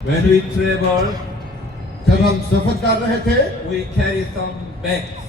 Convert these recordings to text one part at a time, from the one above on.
When we travel, जब हम सफर कर रहे थे we carry some bags.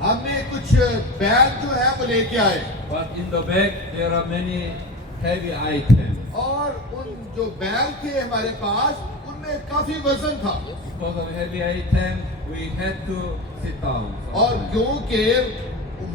हमने कुछ बैग जो है वो लेके आए But in the bag, there are many heavy items. और उन जो बैग थे हमारे पास उनमें काफी वजन था Because of heavy items, we had to sit down. और क्योंकि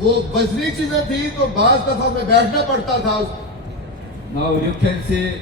वो वजनी चीजें थी तो बाज दफा में बैठना पड़ता था Now you can see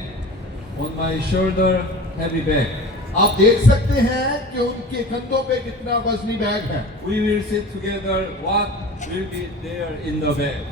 on my shoulder heavy bag. आप देख सकते हैं कि उनके कंधों पे कितना वजनी बैग है We will sit together. What will be there in the bag?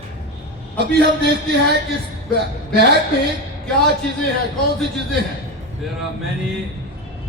अभी हम देखते हैं कि इस बैग में क्या चीजें हैं कौन सी चीजें हैं There are many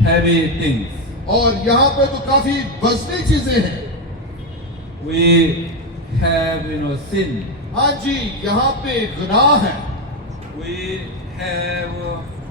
heavy things. और यहाँ पे तो काफी वजनी चीजें हैं We have, sin. हाँ जी यहाँ पे गुनाह है We have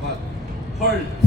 what? Hurt.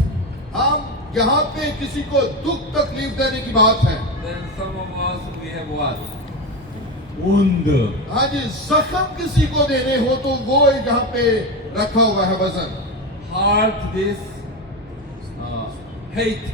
हम यहाँ पे किसी को दुख तकलीफ देने की बात है Then some of us we have what? Wound. हाँ जी जख्म किसी को देने हो तो वो यहाँ पे रखा हुआ है वजन Heart, this hate,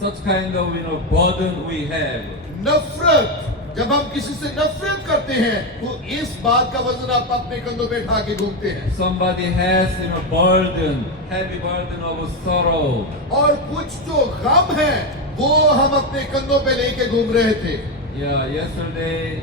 such kind of burden we have. नफरत जब हम किसी से नफरत करते हैं तो इस बात का वजन आप अपने कंधों पे उठा के घूमते हैं Somebody has burden, heavy burden of sorrow. और कुछ जो गम है वो हम अपने कंधों पे लेके घूम रहे थे Yeah, yesterday,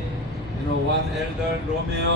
one elder Romeo,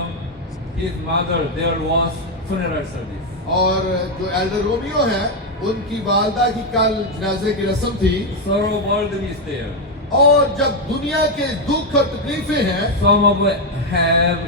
his mother, there was funeral service. और जो एल्डर रोमियो है उनकी वालदा की कल जनाजे की रस्म थी Sorrow burden is there. और जब दुनिया के दुख और तकलीफें हैं Some of it have,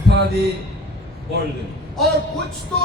study burden. और कुछ तो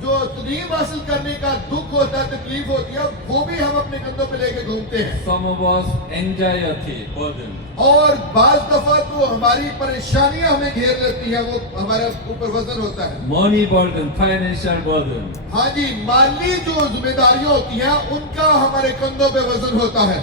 जो तलीम हासिल करने का दुख होता है तकलीफ होती है वो भी हम अपने कंधों पे लेके घूमते हैं Some of us anxiety burden. और बाज दफा तो हमारी परेशानियां हमें घेर लेती हैं वो हमारे ऊपर वजन होता है Money burden, financial burden. हाँ जी माली जो जिम्मेदारियां होती हैं उनका हमारे कंधों पे वजन होता है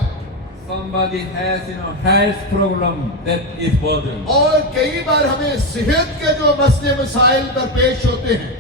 Somebody has, health problem, that is burden. और कई बार हमें सेहत के जो मसले मसाइल दरपेश होते हैं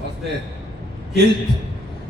What's that? Guilt.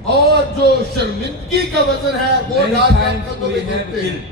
और जो शर्मिंदगी का वजन है वो Many डाल के हम times कंधों we पे have घूमते हैं guilt.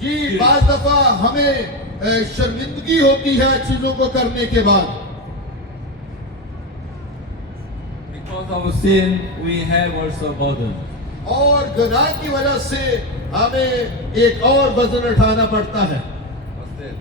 जी बाज दफा हमें शर्मिंदगी होती है चीजों को करने के बाद Because of sin, we have also burden. और गुनाह की वजह से हमें एक और वजन उठाना पड़ता है What's that?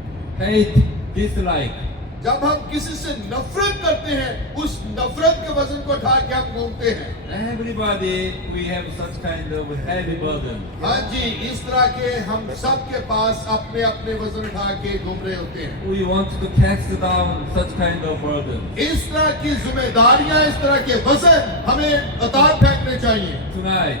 Hate, dislike. जब हम किसी से नफरत करते हैं उस नफरत के वजन को उठा के हम घूमते हैं Everybody, we have such kind of heavy burden. हाँ जी इस तरह के हम सब के पास अपने अपने वजन उठा के घूम रहे होते हैं We want to cast down such kind of burden. इस तरह की जिम्मेदारियां इस तरह के वजन हमें उतार फेंकने चाहिए Tonight,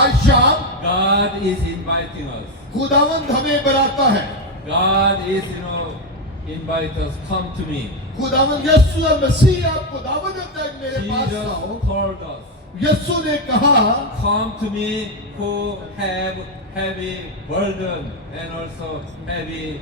आज शाम God is inviting us. खुदावंद हमें बुलाता है God is, invite us, come to me. खुदावंद यीशु मसीह आपको दावत देता है कि मेरे पास Jesus आओ called us. यीशु ने कहा Come to me who have heavy burden and also heavy,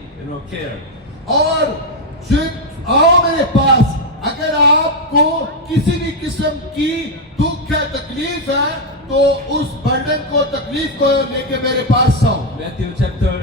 care. और जिन आओ मेरे पास अगर आपको किसी भी किस्म की दुख है तकलीफ है तो उस बर्डन को तकलीफ को लेके मेरे पास आओ Matthew chapter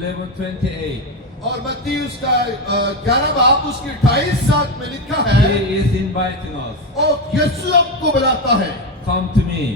11:28. और मत्ती उसका 11 बाब उसकी 28 में लिखा है He is inviting us. और यीशु आपको बुलाता है Come to me.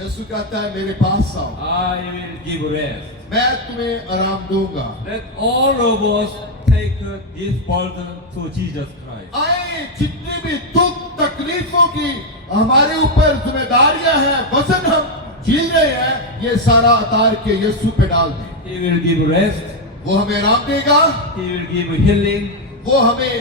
यीशु कहता है मेरे पास आओ I will give rest. मैं तुम्हें आराम दूंगा Let all of us take this burden to Jesus Christ. आए जितनी भी दुख तकलीफों की हमारे ऊपर जिम्मेदारियां हैं वजन हम झेल रहे हैं ये सारा उतार के यीशु पे डाल दें He will give rest. वो हमें आराम देगा He will give healing. वो हमें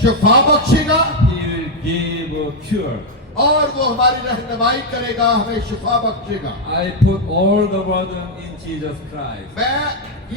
शिफा बख्शेगा He will give cure. और वो हमारी रहनुमाई करेगा हमें शिफा बख्शेगा I put all the burden in Jesus Christ. मैं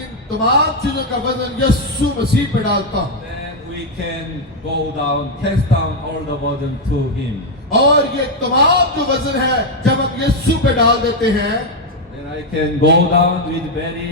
इन तमाम चीजों का वजन यीशु मसीह पे डालता हूँ Then we can go down, cast down all the burden to Him. और ये तमाम जो वजन है जब हम यीशु पे डाल देते हैं Then I can go down with very,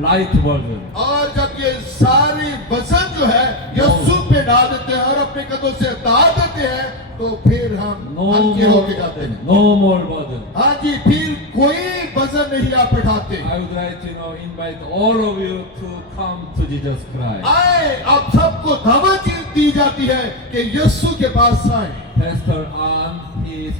light burden. और जब ये सारी वजन जो है यीशु पे पे डाल देते हैं और अपने कदों से उतार देते हैं, तो फिर हम No हल्के more होके जाते burden. हैं। No more burden. हाँ जी, फिर कोई वजन नहीं आप उठाते। I would like to invite all of you to come to Jesus Christ. आए, आप सबको दावत दी जाती है कि यीशु के पास आए। Pastor An, he is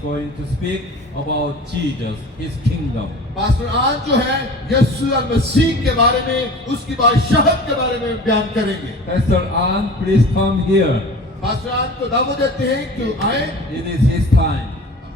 going to speak about Jesus, His kingdom. Pastor आन जो है यीशु मसीह के बारे में, उसकी बादशाहत के बारे में बयान करेंगे। Pastor An, please come here. Pastor आन को दावत देते हैं कि आए, It is his time.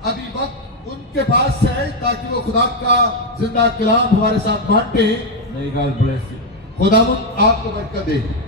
अभी वक्त उनके पास है ताकि वो खुदा का जिंदा कलाम हमारे साथ बांटे। May God bless you. खुदावंद आपको बरकत दे।